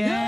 क्या?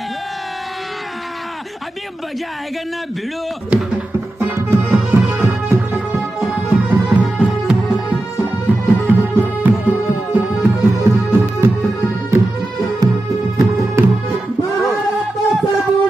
अभी मजा आएगा ना भिड़ो।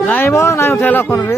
नहीं वो नहीं उठेला फोन भी।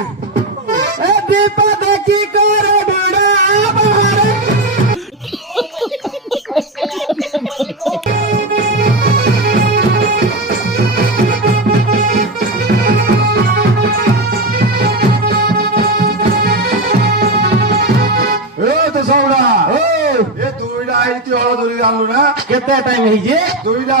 केते टाइम है जे दुईडा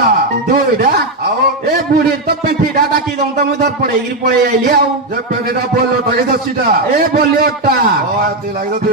ए बुढ़ी तो पेंटीडा डाकी दम त धर पड़ेगी पड़े आइली आउ जे पेंटीडा बोलो टाके दसीटा ए बोलियोटा ओ आती लाग दो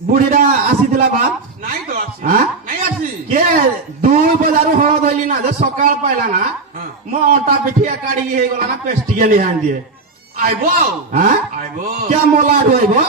बुढ़ीरा आसी दिला बात नहीं तो आसी हां नहीं आसी के 2 बजारू हळ धइली ना जे सकाळ पाइला ना मो ओटा पिठिया काडी हे गला ना पेस्टिया लिहान दिए आइबो हां आइबो क्या मोला आइबो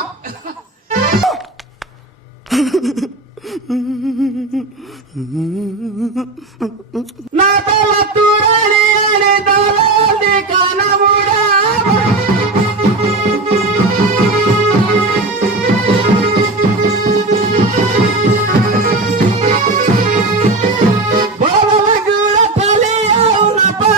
ना तो तुरानी आने दलाल दे काना मुड़ा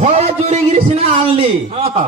घर चोरी गिरी सिना आनली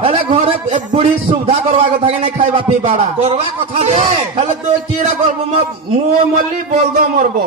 हेले घरे बुढ़ी सुविधा करवा कथा के नहीं खाइबा पीबाड़ा करवा कथा दे हेले तो कीरा करबो मु मल्ली बोल दो मरबो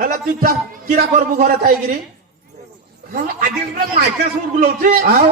हेले तू कीरा करबो घरे थाई गिरी आगे रे माइका सुर गुलोचे आओ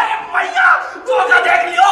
अरे मैया तू का देख लियो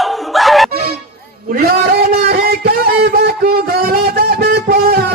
घरे नहीं खाइबा को घरे देबे पड़ा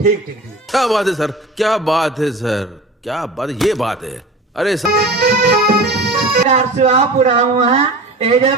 ठीक ठीक क्या बात है सर, क्या बात है सर, क्या बात, ये बात है। अरे सर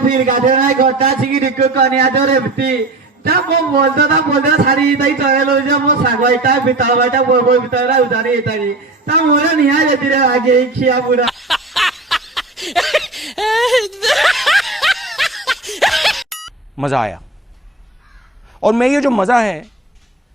फिर घटा छिकी कनिया तो रेपती बोलता सारी चले लो मो सागवाईटा बितावाटा बोल बितारा उतारी इतारी मोर निहा लेती रे आगे खिया पूरा मजा आया और मैं ये जो मजा है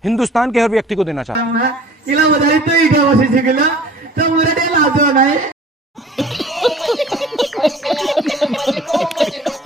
हिंदुस्तान के हर व्यक्ति को देना चाहता हूँ।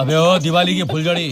अबे ओ दिवाली की फुलझड़ी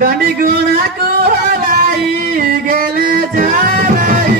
दंडी गुणा को हलाई गेले जालाई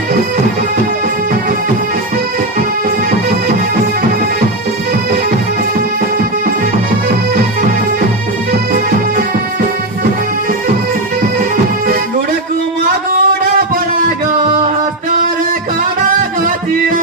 गुड़कु मगुड़ पड़ा गो हस्तरे खड़ा गचिया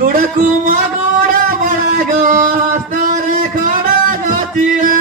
गुड़कु मगुड़ पड़ा गो हस्तरे खड़ा गचिया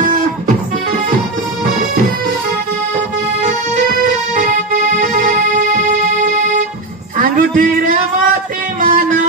अंगूठी रे मोती माना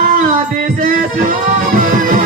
दिसे सुमना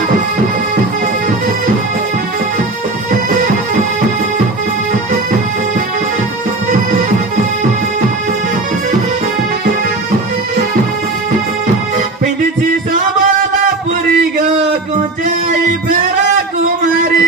पिंडिची सबला पुरी गो कुंचाई पेरा कुमारी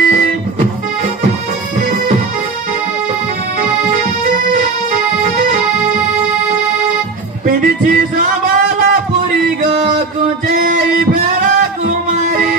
पिंडिची सबला पुरी गो कुंचाई पेरा कुमारी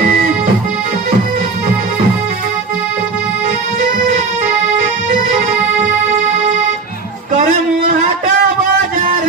करे मुहाटा बाजार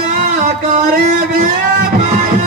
करे व्यापार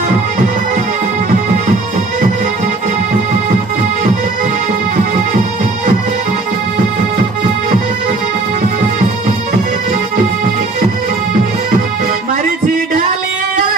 मरीची ढाली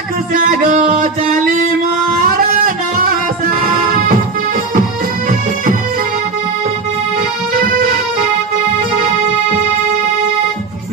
खुशा गो चाली मार नासा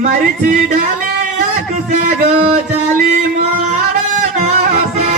मरीची ढाली खुशा गो चाली मार नासा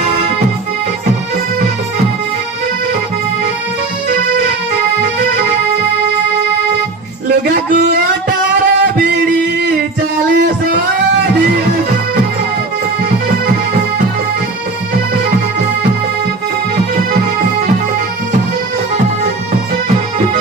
लुगा को ओटार बीड़ी चाले सोदिया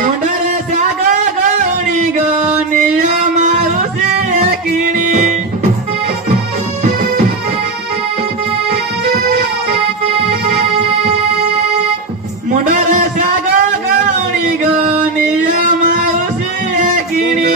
मुंडरे सागो गौणी गो नियम उसे किणी मुंडरे सागो गौणी गो नियम उसे किणी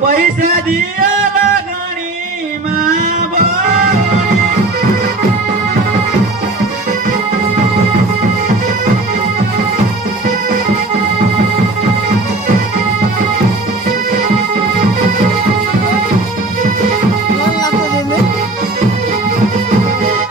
पैसा दिया लगनी माँ बाप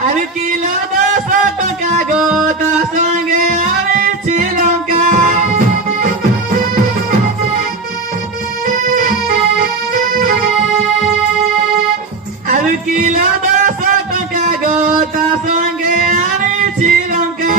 अरे किलो 10 टका गो ता संगे आनी श्रीलंका अरे किलो 10 टका गो ता संगे आनी श्रीलंका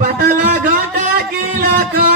पतला घंटा किलो को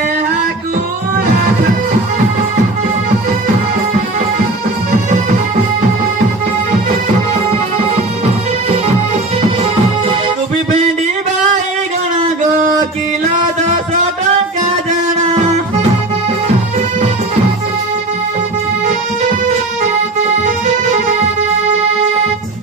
यहाँ कुआ कुबी भेंडी बाई गणा गो किलो 10 टका जाना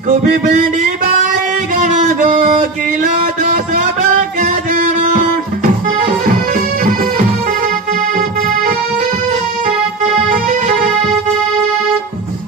कुबी भेंडी बाई गणा गो किलो 10 टका जाना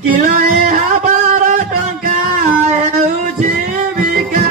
किलो 12 टका ହେଉଛି ବିକା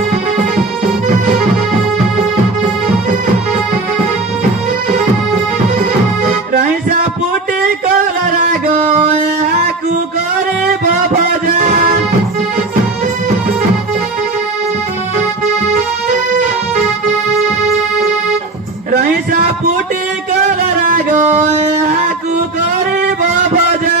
पैसा पुटी कर राग याकु करिब भजा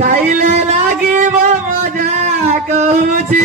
खाइले लागिब मजा कहूची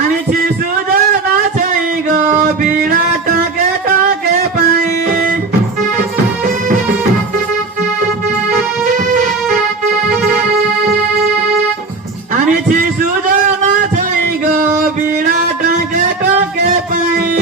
आनिछि सुजना चाहिँ गो बिना टके टके पाई आनिछि सुजना चाहिँ गो बिना टके टके पाई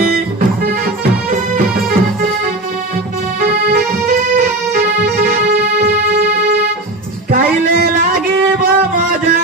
खाइले लागिब मजा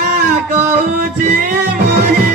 कहूची मोही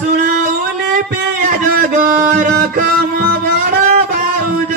सुनाउली पियाज गर खम बड बाउज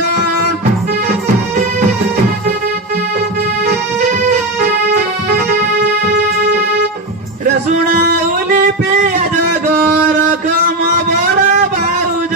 र सुनाउली पियाज गर खम बड बाउज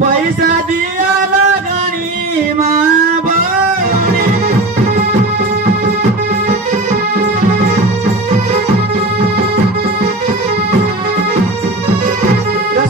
पैसा दिया लगानीमा बढी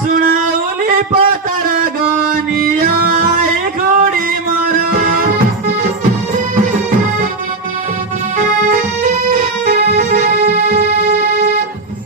सुनाउली पतर गनिया खुडी मर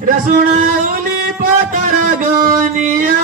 र सुनाउली पतर गनिया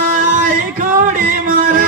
खुडी मर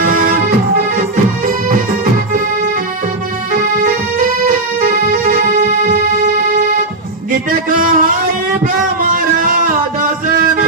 गीत कहै भ्रमर दर्शन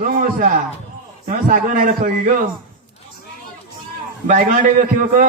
गमोसा तुम साग नहीं रखो कि गो बैगन टे रखिबो को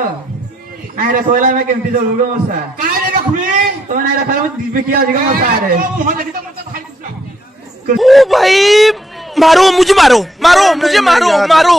आई रखोला मैं केमती जलबो गमोसा काय रे रखबी तो नहीं रखला मैं दिबे किया जी गमोसा रे मुह देखि त मत खाइ दिसला ओ भाई मारो मुझे मारो मारो मुझे मारो मारो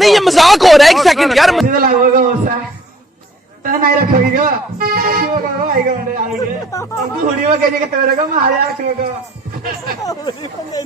नहीं ये मजाक हो रहा है एक सेकंड यार सीधा लागो गमोसा तो नहीं रखो कि गो रखिबो को बैगन टे आलू टे हमको हुड़ीवा के के तेरे को मारिया रखिबो को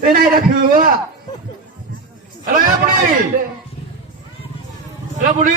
ते नहीं रखिबो अरे बुढ़ी अरे बुढ़ी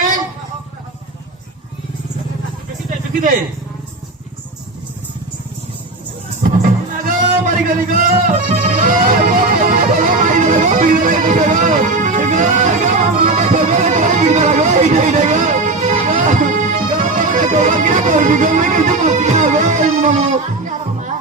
देखि दे नागो मरी गली गो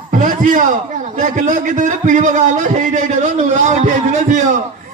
देख लो कि तुम पीढ़ी बगा लो सही डरो नुरा उठे दिलो झियो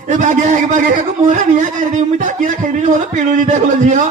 ए बागे को मोरे निया कर दी मिटा किया खेदी मोरे पीड़ू जी देख लो झियो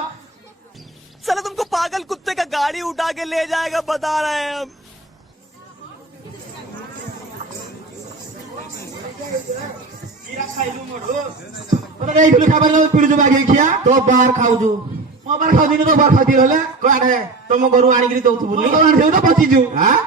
साला तुमको पागल कुत्ते का गाड़ी उठा के ले जाएगा बता रहे हैं हम। ओरे नहीं खुले खाबर लो पीड़ू जो बागे खिया तो बाहर खाऊ जो मो बार खादी न तो बार खादी रहले काढे तुम गरु आनी गिरी दउथु बुली तो आन तो पची जू हां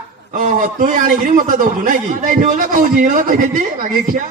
ओहो तू आनी गिरी मत दउथु नै की नहीं थी बोला कहू जी रो कह दी बागे खिया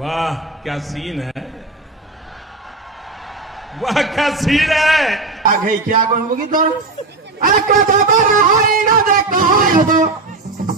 वाह क्या सीन है वाह क्या सीन है आगे क्या कहबो की तोर अरे कतो पर हाई न दे कहो तो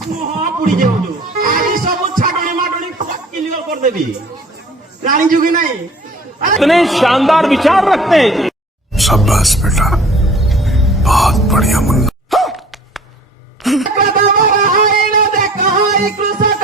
मुह पुड़ी जाऊ जो आजी सब छाटणी माटणी क्लियर कर देबी रानी जुगी नहीं इतने शानदार विचार रखते हैं जी शाबाश बेटा बहुत बढ़िया मुन्ना कतो पर हाई न दे कहो कृषक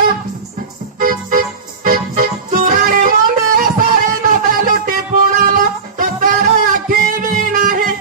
तुरानी मुंडे सारे न दे लुटी पुणालो तो तेरा आखी भी नहीं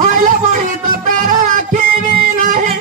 हाइले बड़ी तो तेरा आखी भी नहीं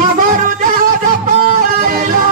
मगरू जहाज पाराइलो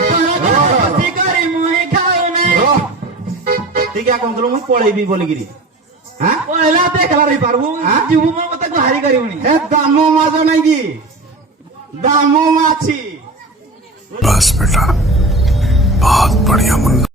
शिकारी मुहे खाओ नहीं ठीक है कहतलो मु पळेबी बोली गिरी हां पहला देखला रही पारबू जीवू मो मत हारी करिवनी हे दामो माजो नहीं की दामो माछी बस बेटा बहुत बढ़िया मुन्ना।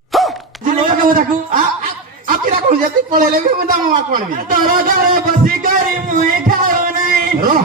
किरा कौन जाती पळेले भी मैं दाम माक मानबी दर दर बसी करी मुई खाओ नहीं रो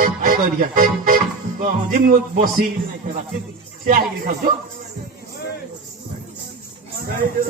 आई कह दिया को जे मु बसी नहीं खेबा से आइ गिरी खाजो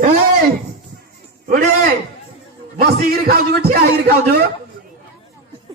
ए उडे बसी गिरी खाजो के ठिया गिरी खाजो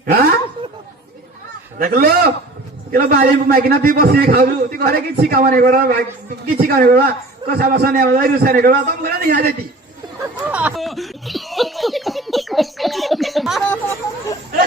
हां देख लो केला बारी मागिना ती बसी खाऊ ती घरे किछि काम नहीं करा किछि काम नहीं करा कसा बसा नहीं होला रुसा नहीं करा तुम घरे नहीं आ जाती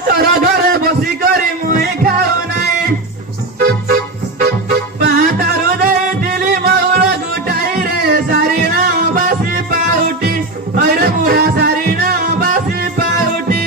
तोरा घरे बसी करी मुई खाऊ नहीं पातारू दे दिली मौरा गुटाई रे सारी ना बसी पाउटी अरे बुढ़ा सारी ना बसी पाउटी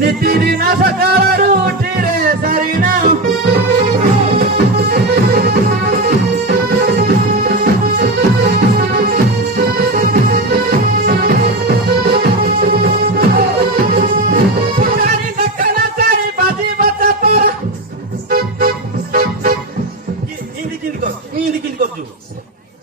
नीति दिन सकाळ उठी रे सारी ना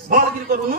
भर गिरी करू न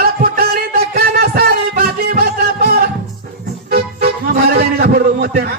अरे पुटानी देखा ना सारी बाजी बचा पर म घरे जाइने जा पडो मते ना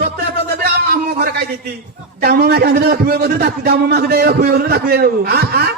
तोते तो देबे हम घर काई देती जामो मा कांदे रखिबे बदु ताकु जामो मा दे रखिबे बदु ताकु देबो हां हां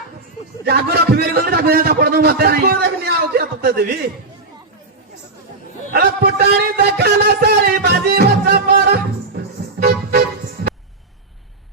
जागो रखिबे बदु ताकु जा पडो मते नाही को देखनी आउथिया तोते देबी अरे पुटानी देखा ना सारी बाजी बचा पर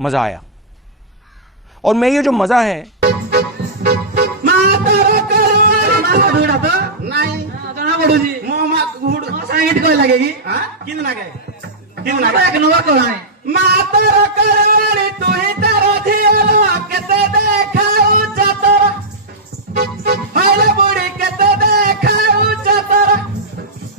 मजा आया। और मैं ये जो मजा है नहीं जना पडुजी मो मा गुड सांगित कोई लागेगी हां किन नागे एक नवा कोळाय मातर करवाणी तू ही तारो झियालो केते देखाऊ चतर हाले बुडी केते देखाऊ चतर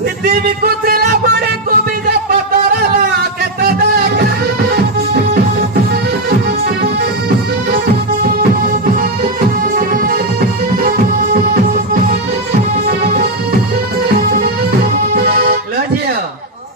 नीति बिकुथिला बुडी कुबी जे पतरला केते देखा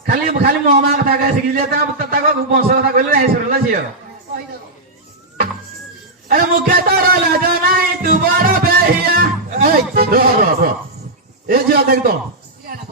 खाली खाली मोमा कथा काय सिकिले ता ताको बंश कथा कहले नाही सुनला छियो अरे मुखे तोरा लाज नाही तू बड़ बेहिया ए रो ए जे देख तो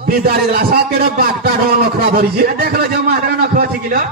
बिदारी रासा केडे बागटा ढो नखरा धरी जे देख लो जो मात्र नखो सिकिलो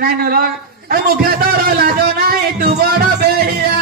नाही नलो अरे मुखे तोरा लाज नाही तू बड़ बेहिया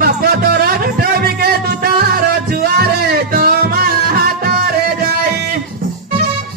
बाप तोरा ढबी के तू तार छुआरे तो मा हातारे जाई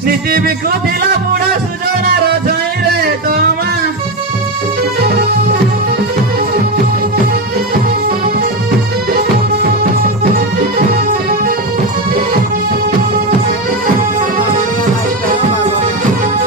नीति बिकुथिला बुढ़ा सुजना रजई रे तोमा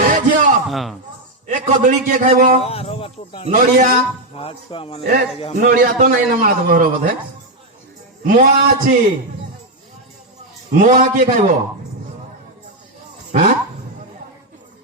ए जियो एक कदली के खाइबो नडिया ए नडिया तो नहीं ना मात घर बोधे मुआ अछि मुआ के खाइबो हां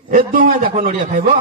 ए दुमे जाको नडिया खाइबो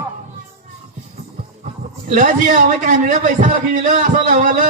लजिया मैं कानरे पैसा रखी दिलो असला वालो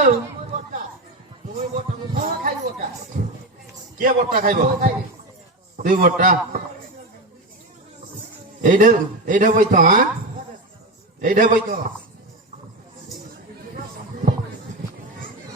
के बट्टा खाइबो दुई बट्टा एडे बैठ हां एडे बैठ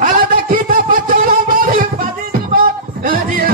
अरे देखी तो पचड़ो बारी बाजी जीवन लजिया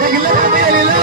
देख ले खाते ले लो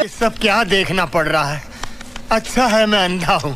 ये सब क्या देखना पड़ रहा है। अच्छा है मैं अंधा हूँ।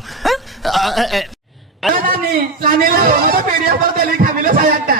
अरे नानी लानी लो अरे पीडिया पर देली खाबिलो सायाटा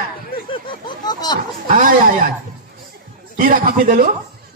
आय आय आय की रखा पी देलु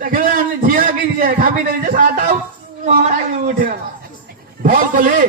देख ले झिया की जे खाबी देली जे साटा मोहरा की उठे भल कली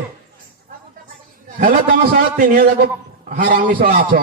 हेलो तम सारा 3000 को हरामी सो आछो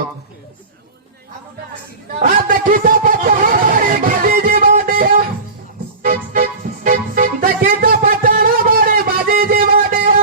आ देखी तो पचड़ो बारी बाजी जीवन दिया देखी तो पचड़ो बारी बाजी जीवन दिया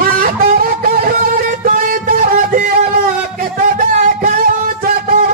मातर करवाणी तोई तारो झियालो केते देखाऊ चतर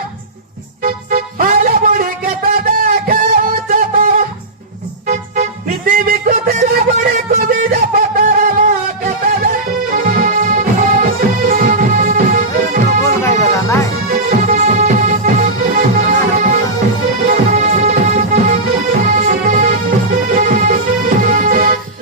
हाले बुडी केते देखाऊ चतर नीति बिकुथिला बुडी कुबी जे पतरला केते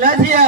लजिया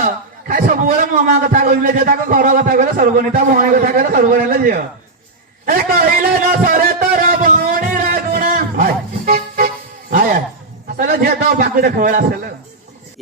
खाइ सब बोले मामा कथा कइले जे ताको घर कथा कइले सर्वनिता भणी कथा कइले सर्वनेला जियो ଏ କହିଲେ ନ ସରେ ତୋର ଭଉଣୀର ଗୁଣ ଆଏ ଆଏ ଆଏ আসলে ঝিଅ তো বাকি দেখো আসলে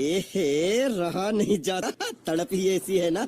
ए रहा नहीं जाता तड़प ही ऐसी है ना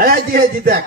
আয় আয় জি দেখ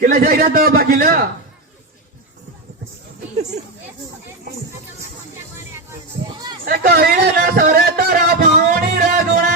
কিলে যাইরা তো বাকি লো এ কইলে না সরে তোর ভৌণীর গুণ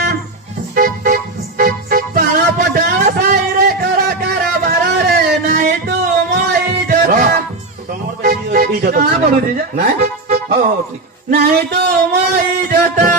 পাড়া পটাল সাইরে কর কারবার রে নাই তু মই জতা তোমার বেশি ইজ্জত না বলুছি যে নাই হো ঠিক নাই তু মই জতা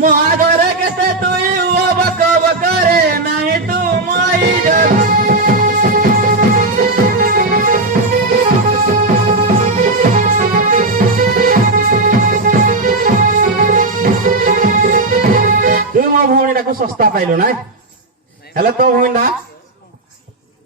মহাগরে কেতে তুই ও বক বকরে নাই তু মই জতা তুই ମୋ ଭଉଣୀଟାକୁ ଶସ୍ତା ପାଇଲୁ ନାଇଁ ହେଲେ ତୋ ଭଉଣୀଟା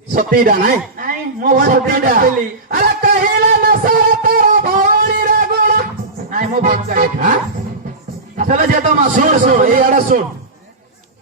ସତୀଟା ନାଇଁ ନାଇଁ ମୋ ଭଉଣୀ ସତୀଟା କହିଲି ଆରେ କହିଲା ନା ସର ତୋର ଭଉଣୀର ଗୁଣ ନାଇଁ ମୋ ଭଉଣୀ କହିଲି ହାଁ আসলে যে তো মাসু ଶୁଣ ଏଇ ଆଡେ ଶୁଣ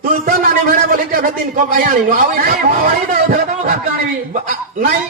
ତୁ ତ ନାନୀ ଭେଣା ବୋଲି କେବେ ଦିନକ ପାଇଁ ଆଣିନୁ ଆଉ ନାଇଁ ଭଉଣୀ ଦଉଥିଲେ ତ ମୁଁ ଘର ଆଣିବି ନାଇଁ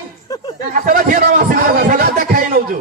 আসলে ଝିଅ ତ ମାସୁ ହେଲେ ଦେଖାଇ ନଉଛୁ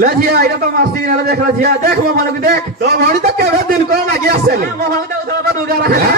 লে ঝিଅ ଏଇଟା ତ ମାସି ନେଲେ ଦେଖ ଝିଅ ଦେଖ ମୋ ଭଉଣୀକୁ ଦେଖ ତୋ ଭଉଣୀ ତ କେବେ ଦିନକ ମାଗି ଆସେନି ମୋ ଭଉଣୀ ଦଉଥିଲା ତ ଦୁଗାର ହେଲା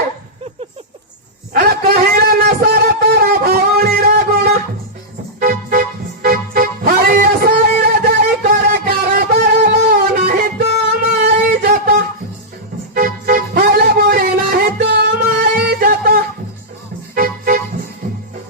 ଆରେ କହିଲା ନା ସର ତୋର ଭଉଣୀର ଗୁଣ ହରିଆ ସାଇରେ ଯାଇ କରେ କାରବାର ନାହିଁ ତୁ ମାଇ ଯତ ହେଲେ ବୁଢ଼ୀ ନାହିଁ ତୁ ମାଇ ଯତ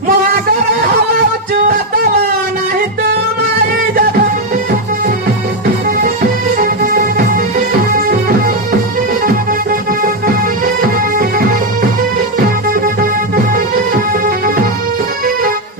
ମହାଗରେ ହବା ଉଚ୍ଚୁ ତଲ ନାହିଁ ତୁ ମାଇ ଯତ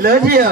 ଲେ ଝିଅ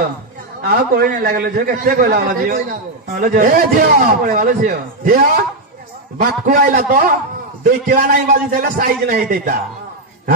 ଆଉ କହି ନାଇଁ ଲାଗିଲ ଝିଅ କେତେ କହିଲା ବାଲା ଝିଅ ହଁ ଲେ ଝିଅ ଏ ଝିଅ ପଳେଇ ଗଲ ଝିଅ ଝିଅ ବାଟକୁ ଆଇଲା ତ ଦୁଇ କିଲା ନାହିଁ ବାଜି ଦେଲେ ସାଇଜ ନାହିଁ ଦେଇତା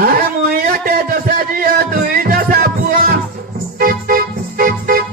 ଆରେ ମୁଇଁ ଏଟେ ଜସା ଝିଅ ଦୁଇ ଜସା ପୁଅ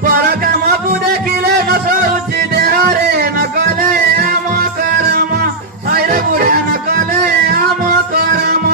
ପର କାମକୁ ଦେଖିଲେ ନ ସହୁଛି ଦେହରେ ନ କଲେ ଆମ କରମ ଆଇରେ ବୁଢା ନ କଲେ ଆମ କରମ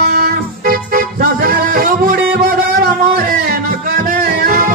ସଂସାରରୁ ବୁଢୀ ବଦଳ ମରେ ନ କଲେ ଆମ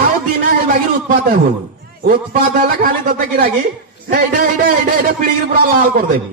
ଆଉ ଦିନ ହେବାଗିରି ଉତ୍ପାତ ହେବୁନି ଉତ୍ପାତ ହେଲେ ଖାଲି ତତେ କିରାକି ଏଇଟା ପିଡ଼ିକିରି ପୁରା ଲାଲ କରିଦେବି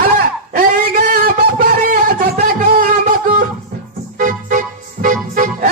ଆରେ ଏଇ ଗାଁ ବେପାରିଆ ଯେତେ ଆମକୁ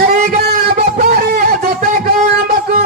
ଏଇ ଗାଁ ବେପାରିଆ ଯେତେ ଆମକୁ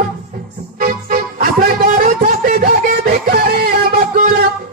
ଆଶା କରୁଛନ୍ତି ଜଗି ଭିକାରୀ ଆମକୁ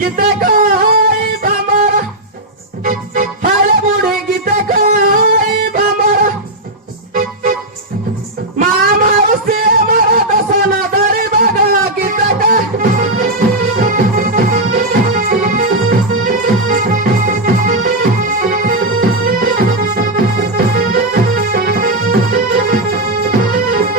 ଗୀତେ କହି ଆମର ହେଲେ ବୁଢୀ ଗୀତେ କହି ଆମର ମା ମାଉସୀ ଆମର ଦଶନ ଧରିବ ଗୀତେ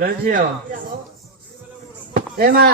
ଲେ ଝିଅ ए मा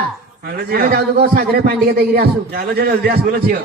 ହଁ ଲେ ଝିଅ जाऊ को सागरे पानी के देगिरी आसु ଚାଲ ଝିଅ ଜଲ୍ଦି ଆସିବ ଲେ ଝିଅ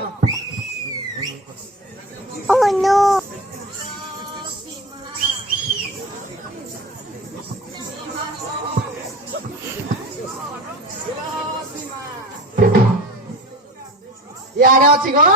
यारे अछि गो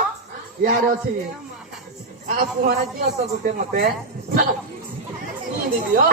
यारे अछि আপু মানে কি অত গুতে মতে ই দিদিও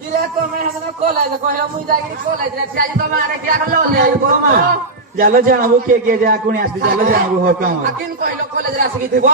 কিলা কমে হাতে কলেজ কহে মুই যাইরি কলেজ রে আজ তো মারে কি আর লো লে মা জালো জানাবো কে যা কোনি আসতি জালো জানাবো হ কাম আকিন কইলো কলেজ রে আসি থিব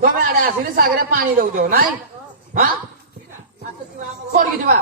তুমি আড়ে আসিলে সাগরে পানি দউছ নাই হ্যাঁ কোন কি দিবা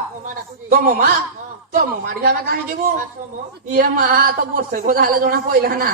তোমো মা মারি আমি কাহি দিব ইয়ে মা তো বর্ষে বোঝালে জনা পইলা না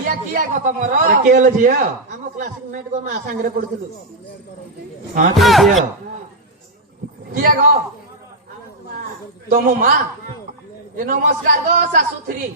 ইয়া কিয়া গো তমর কে হলো ঝিও हम क्लासमेट को मा संगरे पढुथलु হ্যাঁ কে ঝিও কিয়া গো তোমো মা এ নমস্কার গো শাশুত্রী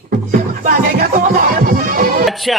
বাগে গা তো अच्छा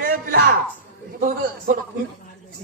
রে পিলা তো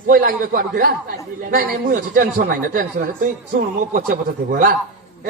কই লাগবে কোয়াড় দিরা নাই নাই মুই আছে টেনশন নাই না টেনশন নাই তুই শুন মো পছে পছে দেব হলা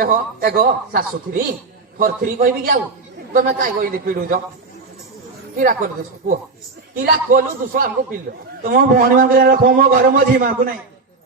एहो एगो 703 43 कहबी कि आउ तमे काई कहली पीडू जो किरा कर दस को किरा कोलु दुसो हमको पिल्लो तुम भौणी मान के रखो मो घर मो झीमा को नहीं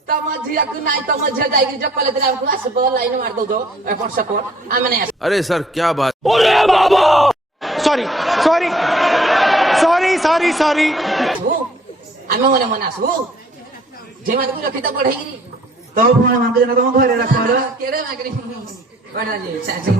तम झिया को नाही तम झिया जाई कि जब पले हमको आस बल लाइन मार दो दो एपन सपोर्ट आमे नहीं अरे सर क्या बात। Sorry sorry sorry sorry sorry आमे मने मने आसु जे मार को रखिता पढ़ेगी तो भौणी मान के तुम घरे रखो रे केड़े मागरी बड़ा जी चाची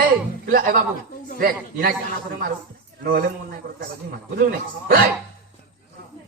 ए पिला ए बाबू देख इना क्या ना करे मारू नोले मन नाही करता कधी मारू बुझू नाही ए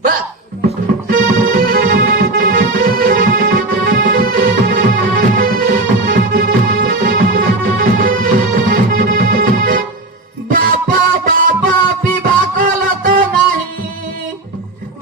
बा बाबा बाबा पिबा कल तो नाही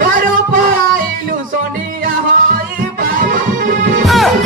घर पाइलु सोनिया होई बाबा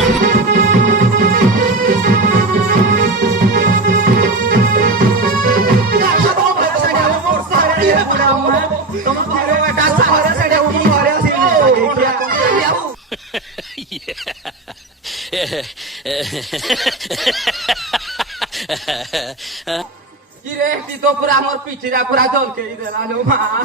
इरे ती तो पूरा मोर पिठीरा पूरा जल के इधर आलो मां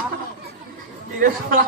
इरे सोला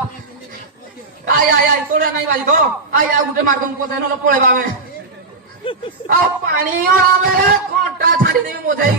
आय आय आय तोड़ा नहीं बाजी तो आय आ गुटे मार दूं को देनो पळेबा में आ पानी ओला मेरे कोंटा छाड़ी देबी मोजाई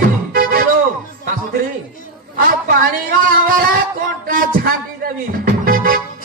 हेलो सासुत्री आ पानी ओला मेरे कोंटा छाड़ी देबी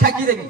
छाकी देबी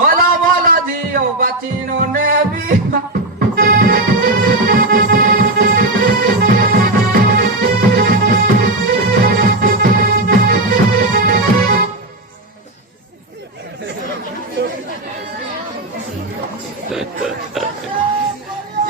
बोलो बोलो जियो बाचिनो नेबी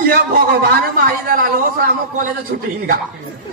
ये भगवान मारी देला लो आम कॉलेज छुट्टी इनका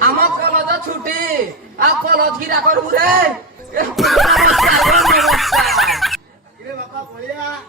आम कॉलेज छुट्टी आ कॉलेज की करू रे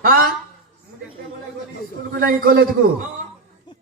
हाँ स्कूल को नहीं कॉलेज को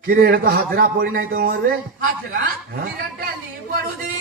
किरे तो हाजरा पड़ी नहीं तुम रे हाजरा मेरा डेली पढ़ू दी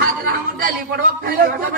हाजरा हम डेली पढ़ो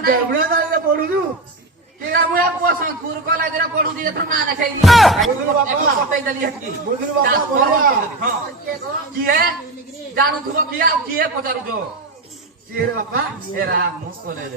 डेबड़ा पढ़ू तू किरा मुया बसंतपुर कॉलेज रे पढ़ू दी तो ना रखाई दी पटाई दली हटकी हां किए जानू थुबो किया किए पचारू जो किरे बापा एरा मो कॉलेज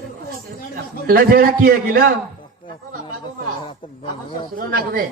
लजेड़ा किए किलो ससुर ना करे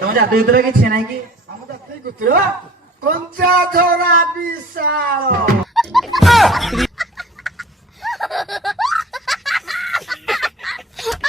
तुम जाते उतरे कि छेनाई की हम जाते कुतरो कंचा धरा विशाल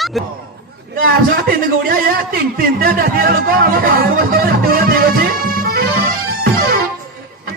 आशा तीन गोड़िया ये तीन तीन ते जाती है लोगों हम बाहर बस तो जाते हुए देखो जी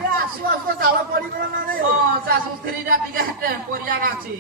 ये आसवास को जाला पड़ी गला ना रे ओ सासुत्री रा टिके टेम्पोरिया गाची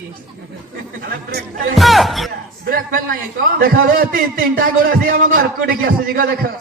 ब्रेक फेल नहीं तो देखो रे तीन तीन टा गोड़ा से हम घर को डिकी आसे जीगा देखो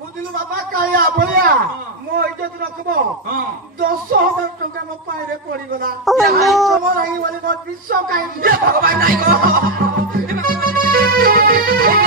बुझलु बाबा काया बोलिया मो इते तू रखबो हां 10,000 टका मो पाइरे पड़ी गला तुम रही वाले बहुत विश्व काई ये भगवान नहीं को ये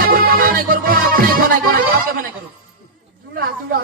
भूल काम नहीं करबो नहीं को के मैं नहीं करू जुड़ा जुड़ा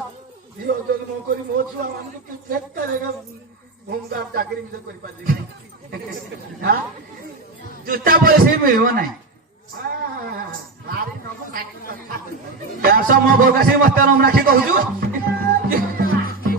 दियो तो मो करी मो छुआ मान को फेक करेगा भूमदार चाकरी में करी पाली हां जूता पैसे मिलबो नहीं क्या सब मो गोका से मत नाम राखी कहू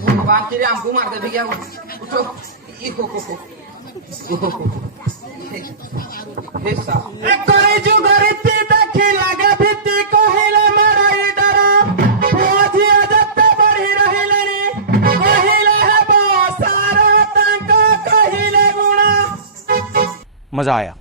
भगवान के हमको मार दे क्या उठो ई हो हे सा करे जो गरीबी देखी लागे भीति कहिले मराई डरा पोजी अजत बढ़ी रहिलनी कहिले है सारा तांका कहिले गुणा। मजा आया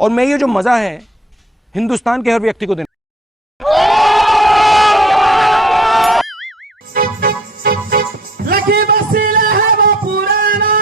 और मैं ये जो मजा है हिंदुस्तान के हर व्यक्ति को देना लखी बसीले है वो पुराना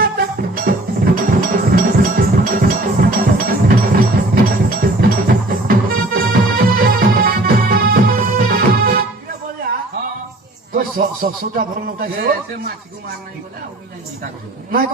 तो ससुटा भरन उठाइছো से माछी को मार नहीं बोला और नहीं जीता নাই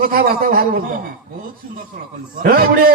কথা বার্তা ভালো বলতো बहुत सुंदर सड़क कलु ए बुढ़े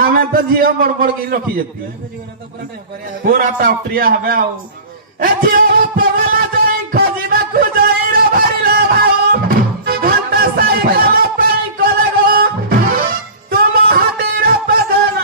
आमे तो जियो बड़ बड़ की रखी जती पूरा टाउट्रिया हबे आउ ए जियो पगला जाई खोजी ना खुजाई रे बारीला भाऊ घंटा साइकिल पे कोले गो तुम हाथी रे पगन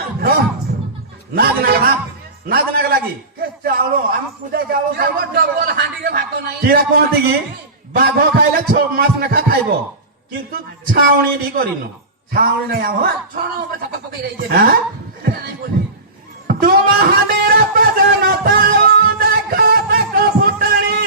नाच ना खाना लगी के चावल हम पूजा चावल କିରା ମୋ ଡବଲ ହାଣ୍ଡିରେ ଭାତ ନାହିଁ କିରା କହନ୍ତି କି ବାଘ ଖାଇଲେ 6 ମାସ ଲେଖା ଖାଇବ କିନ୍ତୁ ଛାଉଣି ଟି କରିନ छावनी नहीं हम ଛଣ ଉପରେ ଛାତ ପକେଇ ଦେଇଛେ ହାଁ ସେଟା ନାହିଁ ବୋଲି ତୁ ମହାବୀର ପଜନ ତାଉ ଦେଖ ଦେଖ ଫୁଟଣି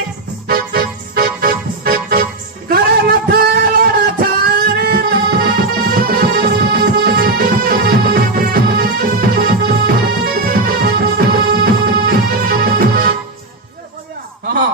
करे मथा लोड़ा छाणी ହଁ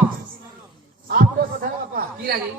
आपको कथा बापा କିରା କି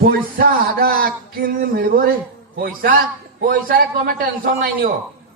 पैसा आडा किन मिलबो रे ପଇସା ପଇସାରେ ତମେ ଟେନସନ ନାହିଁ ନିଅ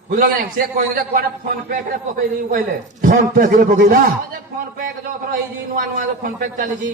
ବୁଝିଲ କି ନାହିଁ ସେ କହିଲେ ଯେ କୁଆଡେ ଫୋନ ପେ ରେ ପକେଇ ଦେବି କହିଲେ फोन पे करे पकेला ଫୋନ ପେ ଯୋଉ ଥର ହେଇଛି ନୂଆ ନୂଆ ଯୋଉ ଫୋନ ପେ ଚାଲିଛି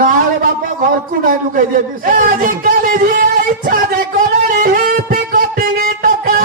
ना रे बापा घर को नहीं लुकाई दे ଆଜିକାଲି ଝିଅ ଇଚ୍ଛା ଯେ କଲେଣି ହିପି କଟିଙ୍ଗି ଟକା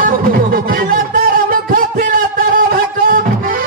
ଥିଲା ତାର ମୁଖ ଥିଲା ତାର ଭାକ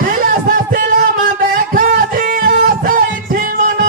ଥିଲା ଶାଶିଲ ମା ଦେଖା ଝିଅ ସେଇଠି ମନ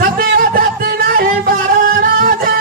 ଯଦିଓ ଜାତି ନାହିଁ ବାରଣ ଯେ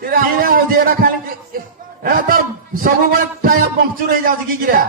କିରା ହଉଛି ଏଟା ଖାଲି ଏ ତୋର ସବୁବେଳେ ଟାୟାର ପମ୍ପଚର ହେଇଯାଉଛି କି କିରା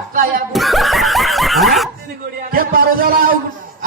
କେ ପାରଜରା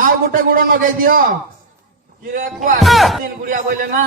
ଆଉ ଗୋଟେ ଗୋଡ ନଗେଇ ଦିଅ କିରେ କୁଆ ତିନ ଗୁଡିଆ ବୋଇଲେ ନା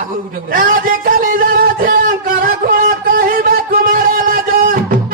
ଆଗରୁ ଗୋଟେ ଗୁଡିଆ ଆଜିକାଲି ଜଣ ଝିଅଙ୍କର କୁଆ କହିବାକୁ ମାରେ ଲାଜ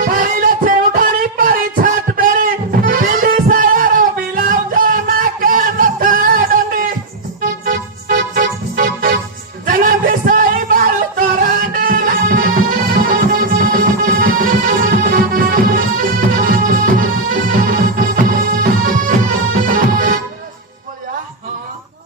ପାଇଲେ ଛେଉଟାଣି ପାରି ଛାଟ ବେରି ପିନ୍ଧି ସାୟାର ବିଲାଉଜ ନାକେ ନଥାଏ ଡଣ୍ଡି ଜନନ୍ତି ସାଇ ବାରୁ ତରାଣ୍ଡି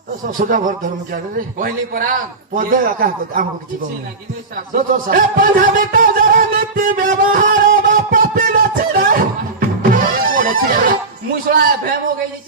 तो ससुरा भर धर्म क्या रे କହିଲି ପରା पदे का हमको किछि କିଛି कहू ନାହିଁ କିନ୍ତୁ ଶାଶୁ दो तो ଏ ପଞ୍ଜାବୀ ତ ଜର ନୀତି ବ୍ୟବହାର ବାପ ପିଲା ଛିଡ଼ା ମୁଇଁ ଶଳା ଏବେ ମଗେଇଛି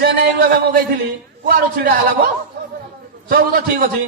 ଚେନ୍ନାଇରୁ ଏବେ ମଗେଇଥିଲି କୁଆଡୁ ଛିଡା ହେଲା ବୋ ସବୁ ତ ଠିକ ଅଛି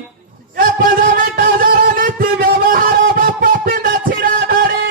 ଏ ପଞ୍ଜାବୀ ତ ଜର ନୀତି ବ୍ୟବହାର ବାପ ପିଲା ଛିଡ଼ା ଧରି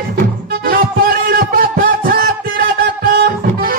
ନ ପଡି ନ ପାଠ ଛାତିରେ ଡଟ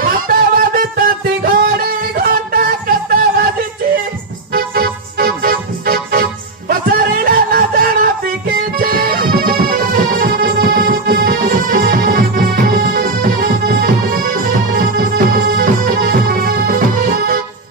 ହାତ ବାଜି ତାତି ଘଡ଼ି ଘଣ୍ଟା କେତେ ବାଜିଛି ପଚାରିଲେ ନ ଜାଣନ୍ତି କିଛି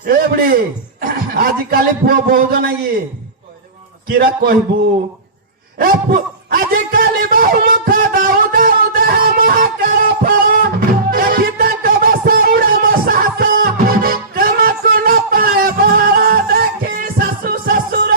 ଏ ବୁଢୀ ଆଜିକାଲି ପୁଅ ବହୁଛ ନାଇଁ କି କିରା କହିବୁ ଏ ଆଜିକାଲି ବହୁ ମୁଖ ଦାଉ ଦାଉ ଦେହ ମହାକାର ଫଳ ଦେଖି ତାଙ୍କ ବେଶ ଉଡେ ମୋ ସାହସ କାମକୁ ନ ପାଏ ବଳ ଦେଖି ଶାଶୁ ଶ୍ୱଶୁର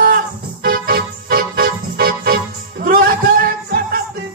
ଗୃହ କରି କଟନ୍ତି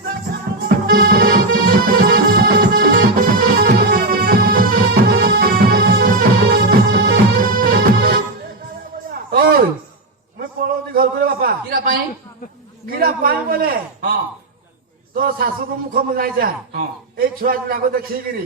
ओय मैं पळौती घर को रे बापा କିରା ପାଇଁ किरा पाई बोले ହଁ तो सासू को मुख मुजाई जा ହଁ ए छुआ जुड़ा को देखी गिरी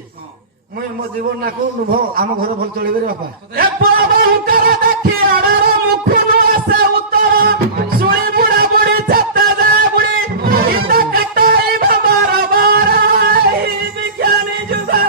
मुई मो जीवन नाको नुभव आम घर भल चलिबे रे बापा ए बहुकर देखी अडर मुखुनु आसे उतर सुणी बुढ़ा बुढ़ी चत्ता जा बुढ़ी गीत कटाई बार बार विज्ञानी जुगा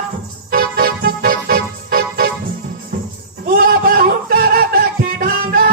बुआ बहुकर देखी ढांगा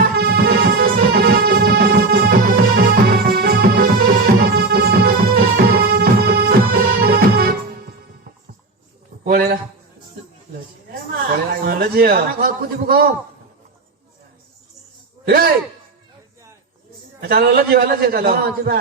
ପଳେଇଲା हेलो जियो घर को जीव को ରେ चलो हेलो जियो चलो हां जीवा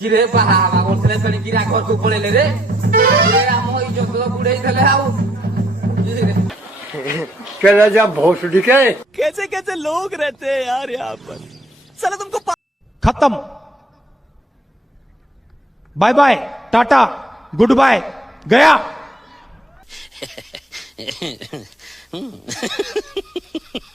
କିରେ ବାହା ହବା କରୁଥିଲେ ଫେଣି କିରା ଘରକୁ ପଳେଇଲେ ରେ କିରେ ଆମ ଇଜ୍ଜତ ବୁଡେଇ ଦେଲେ ଆଉ चला जा भोसड़ी के कैसे कैसे लोग रहते हैं यार यहाँ पर साला तुमको खत्म bye bye tata goodbye गया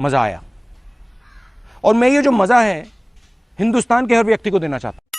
मजा आया और मैं ये जो मजा है हिंदुस्तान के हर व्यक्ति को देना चाहता हूं